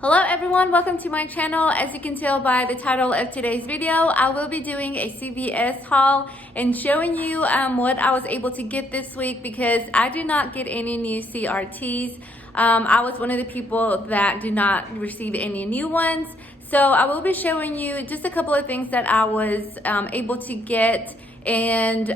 Hello everyone, welcome to my channel. As you can tell by the title of today's video, I will be doing a CVS haul and showing you what I was able to get this week because I did not get any new CRTs. I was one of the people that do not receive any new ones. So I will be showing you just a couple of things that I was able to get and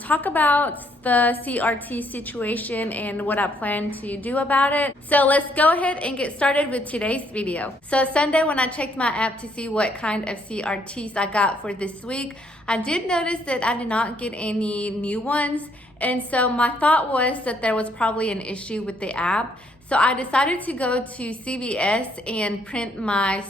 talk about the CRT situation and what I plan to do about it. So let's go ahead and get started with today's video. So Sunday when I checked my app to see what kind of CRTs I got for this week, I did notice that I did not get any new ones. And so my thought was that there was probably an issue with the app. So I decided to go to CVS and print my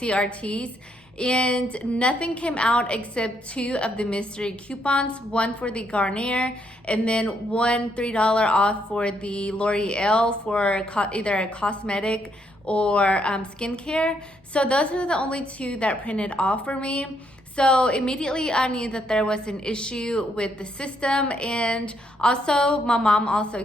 CRTs. And nothing came out except 2 of the mystery coupons, one for the Garnier and then one $3 off for the L'Oreal for either a cosmetic or skincare. So those are the only 2 that printed off for me. So immediately I knew that there was an issue with the system, and also my mom also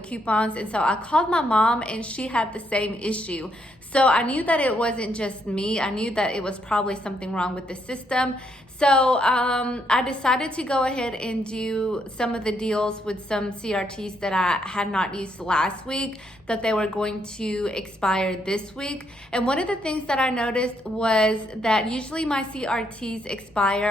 coupons, and so I called my mom and she had the same issue. So I knew that it wasn't just me. I knew that it was probably something wrong with the system. So I decided to go ahead and do some of the deals with some CRTs that I had not used last week, that they were going to expire this week. And one of the things that I noticed was that usually my CRTs expire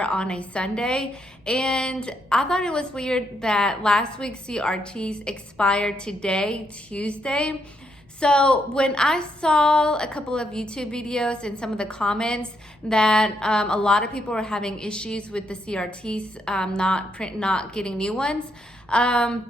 on a Sunday. And I thought it was weird that last week's CRTs expired today, Tuesday. So when I saw a couple of YouTube videos and some of the comments that a lot of people were having issues with the CRTs not getting new ones, I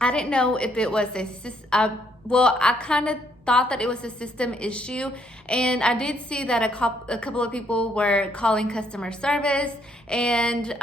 didn't know if it was well, I kind of thought that it was a system issue, and I did see that a couple of people were calling customer service, and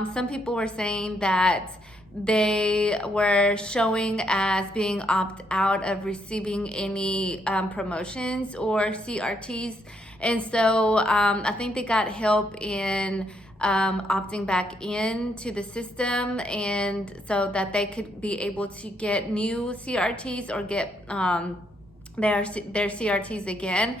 some people were saying that they were showing as being opt out of receiving any promotions or CRTs. And so I think they got help in opting back into the system, and so that they could be able to get new CRTs or get their CRTs again.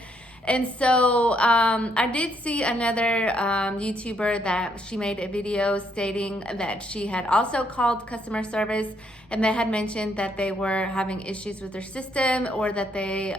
And so I did see another YouTuber that she made a video stating that she had also called customer service, and they had mentioned that they were having issues with their system, or that they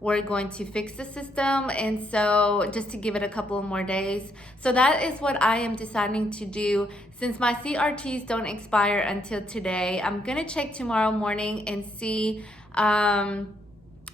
were going to fix the system, and so just to give it a couple more days. So that is what I am deciding to do. Since my CRTs don't expire until today, I'm gonna check tomorrow morning and see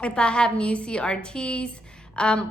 if I have new CRTs.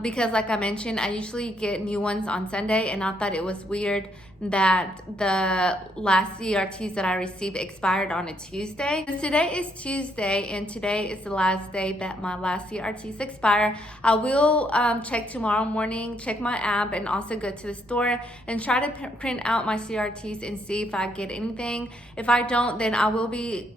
Because like I mentioned, I usually get new ones on Sunday, and I thought it was weird that the last CRTs that I received expired on a Tuesday. Today is Tuesday, and today is the last day that my last CRTs expire. I will check tomorrow morning, check my app, and also go to the store and try to print out my CRTs and see if I get anything. If I don't, then I will be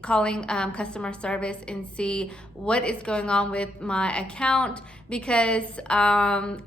calling customer service and see what is going on with my account, because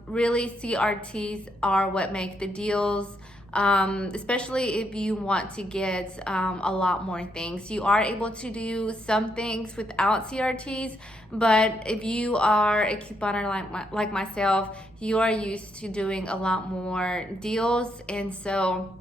really CRTs are what make the deals. Especially if you want to get a lot more things. You are able to do some things without CRTs, but if you are a couponer like myself, you are used to doing a lot more deals, and so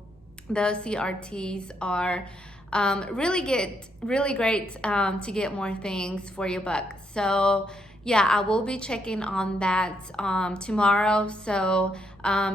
those CRTs are really great to get more things for your buck. So yeah, I will be checking on that tomorrow. So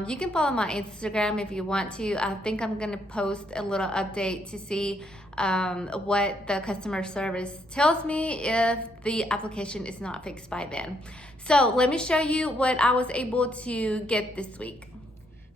you can follow my Instagram if you want to. I think I'm gonna post a little update to see what the customer service tells me if the application is not fixed by then. So let me show you what I was able to get this week.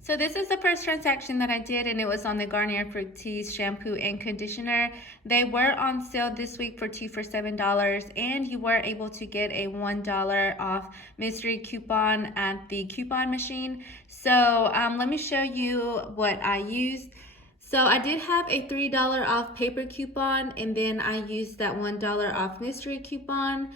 So this is the first transaction that I did, and it was on the Garnier Fructis shampoo and conditioner. They were on sale this week for 2 for $7, and you were able to get a $1 off mystery coupon at the coupon machine. So let me show you what I used. So I did have a $3 off paper coupon, and then I used that $1 off mystery coupon,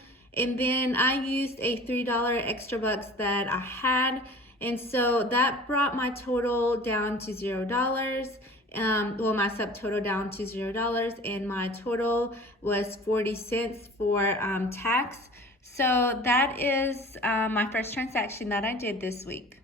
and then I used a $3 extra bucks that I had. And so that brought my total down to $0. Well, my subtotal down to $0, and my total was 40 cents for tax. So that is my first transaction that I did this week.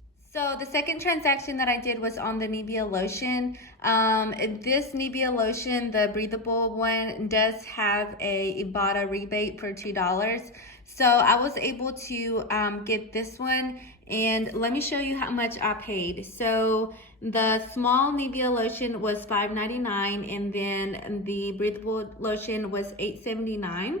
So the second transaction that I did was on the Nivea lotion. This Nivea lotion, the breathable one, does have a Ibotta rebate for $2. So I was able to get this one, and let me show you how much I paid. So the small Nivea lotion was $5.99, and then the breathable lotion was $8.79.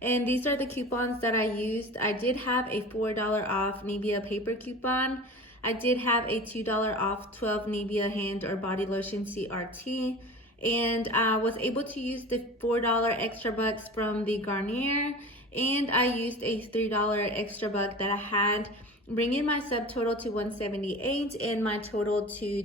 And these are the coupons that I used. I did have a $4 off Nivea paper coupon. I did have a $2 off 12 Nivea hand or body lotion CRT. And I was able to use the $4 extra bucks from the Garnier. And I used a $3 extra buck that I had, bringing my subtotal to $178 and my total to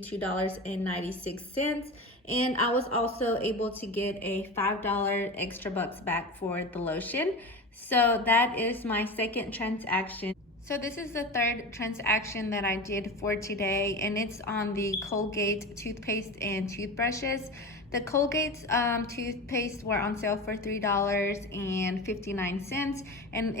$2.96. And I was also able to get a $5 extra bucks back for the lotion. So that is my second transaction. So this is the third transaction that I did for today, and it's on the Colgate toothpaste and toothbrushes. The Colgate's toothpaste were on sale for $3.59, and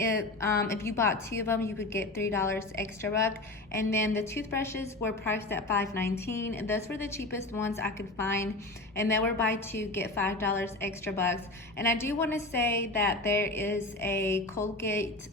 if you bought 2 of them, you would get $3 extra buck. And then the toothbrushes were priced at $5.19. Those were the cheapest ones I could find, and they were buy 2 get $5 extra bucks. And I do want to say that there is a Colgate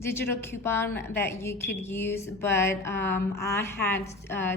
digital coupon that you could use, but I had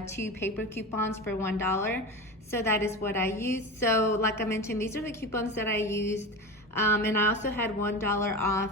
2 paper coupons for $1. So that is what I used. So like I mentioned, these are the coupons that I used. And I also had $1 off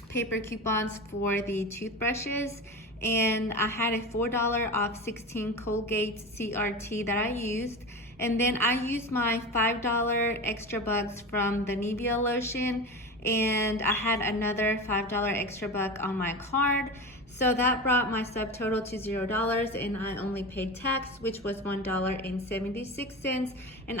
paper coupons for the toothbrushes. And I had a $4 off 16 Colgate CRT that I used. And then I used my $5 extra bucks from the Nivea lotion. And I had another $5 extra buck on my card. So that brought my subtotal to $0, and I only paid tax, which was $1.76. And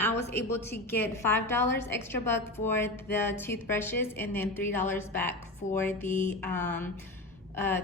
I was able to get $5 extra buck for the toothbrushes, and then $3 back for the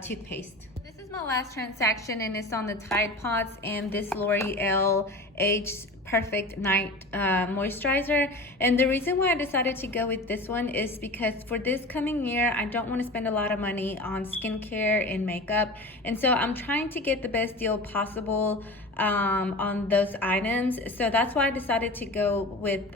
toothpaste. This is my last transaction, and it's on the Tide Pods and this L'Oreal Age Perfect Night moisturizer. And the reason why I decided to go with this one is because for this coming year, I don't want to spend a lot of money on skincare and makeup, and so I'm trying to get the best deal possible on those items. So that's why I decided to go with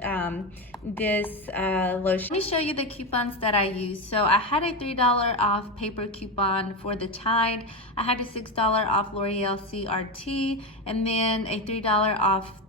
this lotion. Let me show you the coupons that I used. So I had a $3 off paper coupon for the Tide. I had a $6 off L'Oreal CRT, and then a $3 off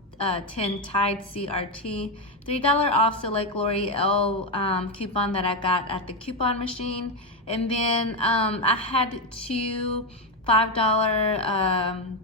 10 Tide CRT, $3 off Select L'Oreal coupon that I got at the coupon machine, and then I had 2 $5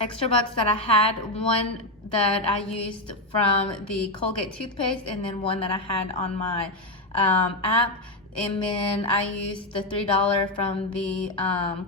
extra bucks that I had, one that I used from the Colgate toothpaste, and then one that I had on my app. And then I used the $3 from the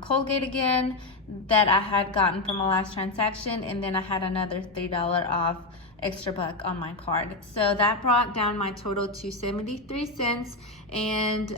Colgate again that I had gotten from my last transaction, and then I had another $3 off extra buck on my card. So that brought down my total to 73 cents, and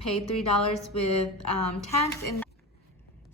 paid $3 with tax. And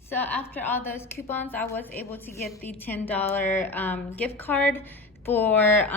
so after all those coupons, I was able to get the $10 gift card for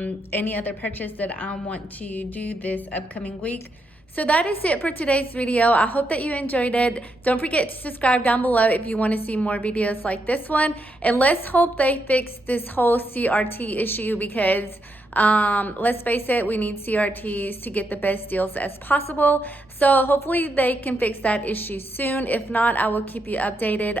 any other purchase that I want to do this upcoming week. So that is it for today's video. I hope that you enjoyed it. Don't forget to subscribe down below if you want to see more videos like this one. And let's hope they fix this whole CRT issue, because let's face it, we need CRTs to get the best deals as possible. So hopefully they can fix that issue soon. If not, I will keep you updated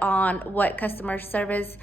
on what customer service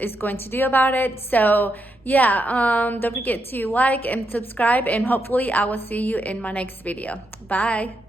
is going to do about it. So yeah, don't forget to like and subscribe, and hopefully I will see you in my next video. Bye.